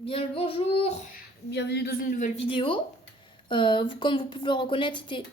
Bien le bonjour, bienvenue dans une nouvelle vidéo. Comme vous pouvez le reconnaître, c'était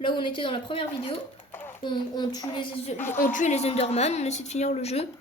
là où on était dans la première vidéo. On tue les Enderman, on essaie de finir le jeu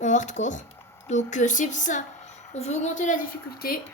en hardcore. Donc c'est ça, on veut augmenter la difficulté.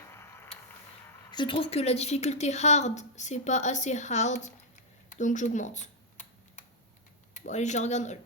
Je trouve que la difficulté hard, c'est pas assez hard, donc j'augmente. Bon allez, je regarde.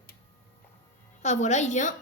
Ah voilà, il vient.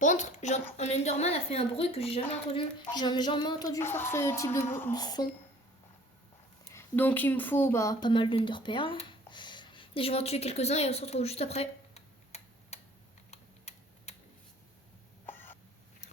Contre, un Enderman a fait un bruit que j'ai jamais entendu. J'ai jamais entendu faire ce type de son. Donc il me faut pas mal d'enderpearls. Et je vais en tuer quelques-uns et on se retrouve juste après.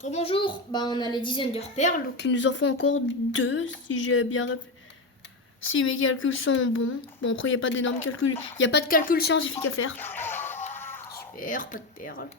Rebonjour. On a les 10 enderpearls, donc il nous en faut encore 2 si j'ai bien si mes calculs sont bons. Bon après il n'y a pas d'énormes calculs. Il n'y a pas de calcul scientifique à faire. Super, pas de perles.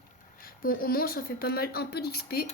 Bon au moins ça fait pas mal, un peu d'XP.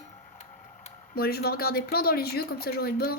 Bon allez, je vais regarder plein dans les yeux, comme ça j'aurai une bonne...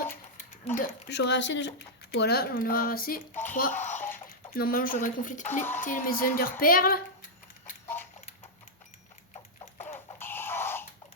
J'aurai assez de... Voilà, j'en aurai assez. 3. Normalement j'aurai complété mes enderpearls.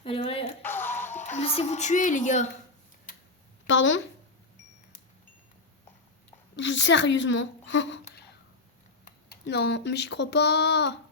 Alors, laissez-vous tuer, les gars. Pardon? Sérieusement? Non, mais j'y crois pas.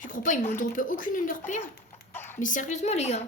J'y crois pas, il m'a droppé aucune enderpearl. Mais sérieusement, les gars.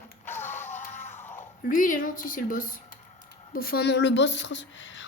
Lui, il est gentil, c'est le boss. Bon, enfin, non, le boss, ce sera...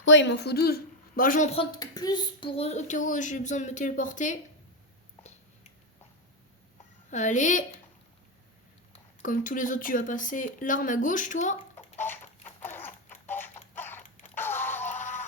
Ouais, il m'en faut 12. Bah, je vais en prendre plus pour au cas où j'ai besoin de me téléporter. Allez. Comme tous les autres, tu vas passer l'arme à gauche, toi.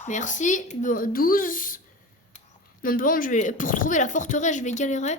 Merci. Bon, 12. Non, par contre, pour trouver la forteresse, je vais galérer.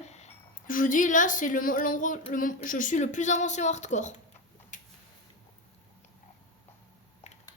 Je vous dis, là, c'est l'endroit... Je suis le plus avancé en hardcore.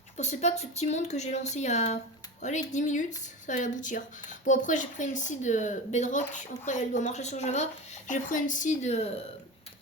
Je pensais pas que ce petit monde que j'ai lancé il y a... Allez, 10 minutes, ça allait aboutir. Bon, après, j'ai pris une seed Bedrock. Après, elle doit marcher sur Java. J'ai pris une seed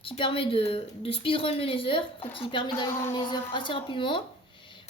qui permet de speedrun le Nether. Qui permet d'aller dans le Nether assez rapidement.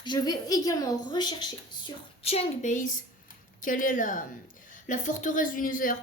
Je vais également rechercher sur Chunkbase quelle est la forteresse du Nether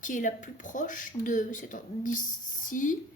qui est la plus proche d'ici.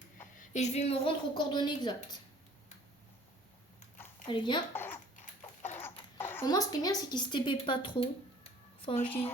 Et je vais me rendre aux coordonnées exactes. Allez, viens. Au moins, ce qui est bien, c'est qu'ils se TP pas trop. Enfin, je dis...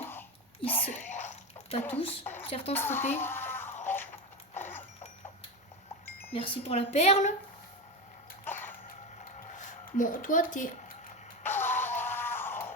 Pas tous. Certains se TP. Merci pour la perle. Bon, toi, t'es...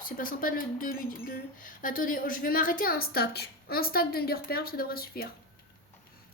C'est pas sympa de... Attendez, je vais m'arrêter à un stack. Un stack d'enderpearl, ça devrait suffire.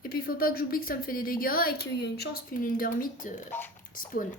Et puis, il faut pas que j'oublie que ça me fait des dégâts et qu'il y a une chance qu'une endermite spawn.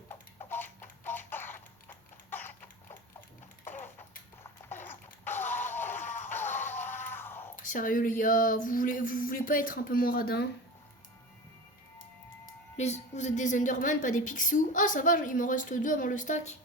Sérieux, les gars, vous voulez pas être un peu moins radin? Vous êtes des Enderman, pas des Picsou. Ah, ça va, il m'en reste 2 avant le stack.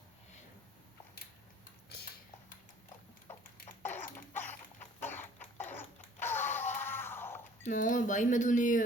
Non, il m'a donné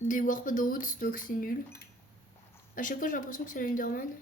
des Warp Roads, donc c'est nul. À chaque fois, j'ai l'impression que c'est l'Enderman.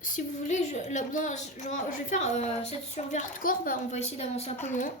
Si vous voulez, je vais faire cette survie hardcore. On va essayer d'avancer un peu loin.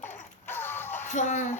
Enfin,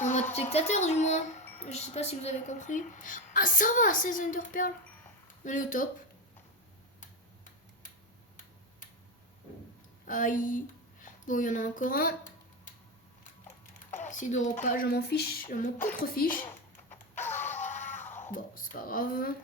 en mode spectateur, du moins. Je sais pas si vous avez compris. Ah, ça va, 16 Enderpearl. On est au top. Aïe. Bon, il y en a encore un. Si de repas, je m'en fiche. Je m'en contrefiche. Bon, c'est pas grave.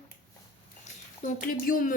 Donc, les biomes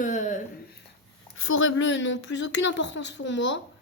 forêt bleue n'ont plus aucune importance pour moi.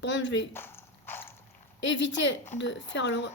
Par contre, je vais éviter de faire leur...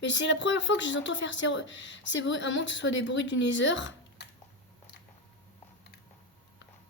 Mais c'est la première fois que je les entends faire ces bruits, à moins que ce soit des bruits du Nether.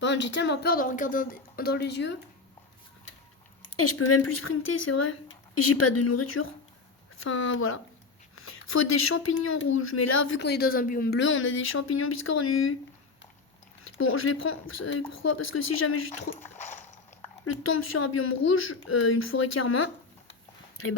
Bon, j'ai tellement peur de regarder dans les yeux. Et je peux même plus sprinter, c'est vrai. Et j'ai pas de nourriture. Enfin, voilà. Faut des champignons rouges. Mais là, vu qu'on est dans un biome bleu, on a des champignons biscornus. Bon, je les prends. Vous savez pourquoi? Parce que si jamais je tombe sur un biome rouge, une forêt carmin, et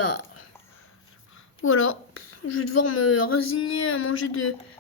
voilà. Je vais devoir me résigner à manger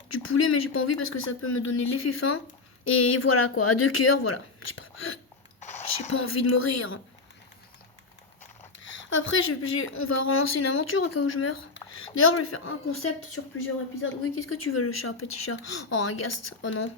du poulet, mais j'ai pas envie parce que ça peut me donner l'effet faim. Et voilà quoi, à 2 cœurs, voilà. J'ai pas envie de mourir. Après, on va relancer une aventure au cas où je meurs. D'ailleurs, je vais faire un concept sur plusieurs épisodes. Oui, qu'est-ce que tu veux, le chat, petit chat? Oh, un ghast. Oh non.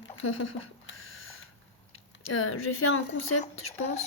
Je vais faire un concept, je pense.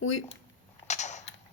Oui.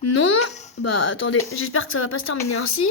Non. Bah, attendez. J'espère que ça va pas se terminer ainsi.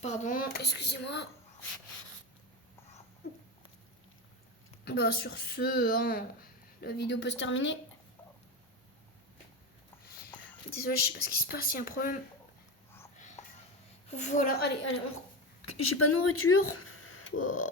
Pardon, excusez-moi. Bah, sur ce, hein, la vidéo peut se terminer. Désolée, je sais pas ce qui se passe, il y a un problème. Voilà, allez. J'ai pas de nourriture. Oh.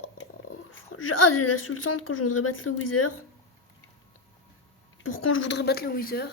J'ai la soul sand quand je voudrais battre le Wither. Pour quand je voudrais battre le Wither.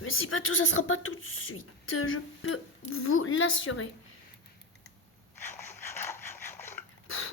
Mais si pas tout, ça sera pas tout de suite. Je peux vous l'assurer.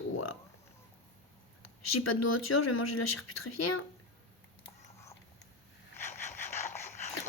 Wow. J'ai pas de nourriture, je vais manger de la chair putréfiée.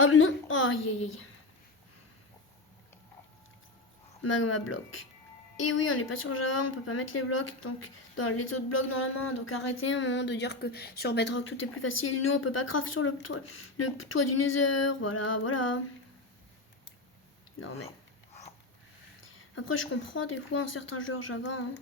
Oh non. Aïe aïe aïe. Magma bloc. Et oui, on n'est pas sur Java, on peut pas mettre les blocs donc dans les autres blocs dans la main. Donc arrêtez un moment de dire que sur Bedrock tout est plus facile. Nous on peut pas craft sur le toit du Nether. Voilà. Non mais. Après je comprends des fois un certain joueur Java. Hein.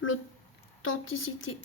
L'authenticité.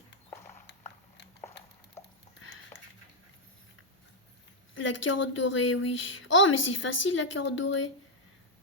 La carotte dorée, oui. Oh mais c'est facile la carotte dorée.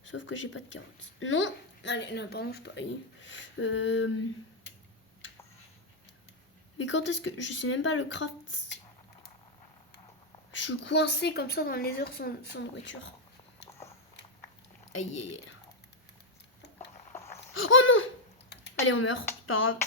Sauf que j'ai pas de carotte. Non. Allez, non, pardon, je peux pas. Mais quand est-ce que... Je sais même pas le craft. Je suis coincée comme ça dans les heures sans nourriture. Aïe aïe aïe. Oh non. Allez, on meurt. Pas grave.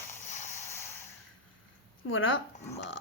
Voilà. Bah...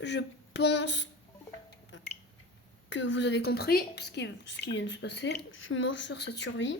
Je pense que vous avez compris ce qui vient de se passer. Je suis mort sur cette survie.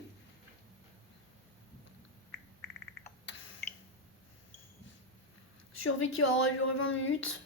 Survie qui aura duré 20 minutes.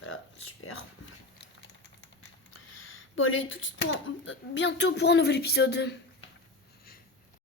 Voilà, super. Bon allez, tout de suite bientôt pour un nouvel épisode.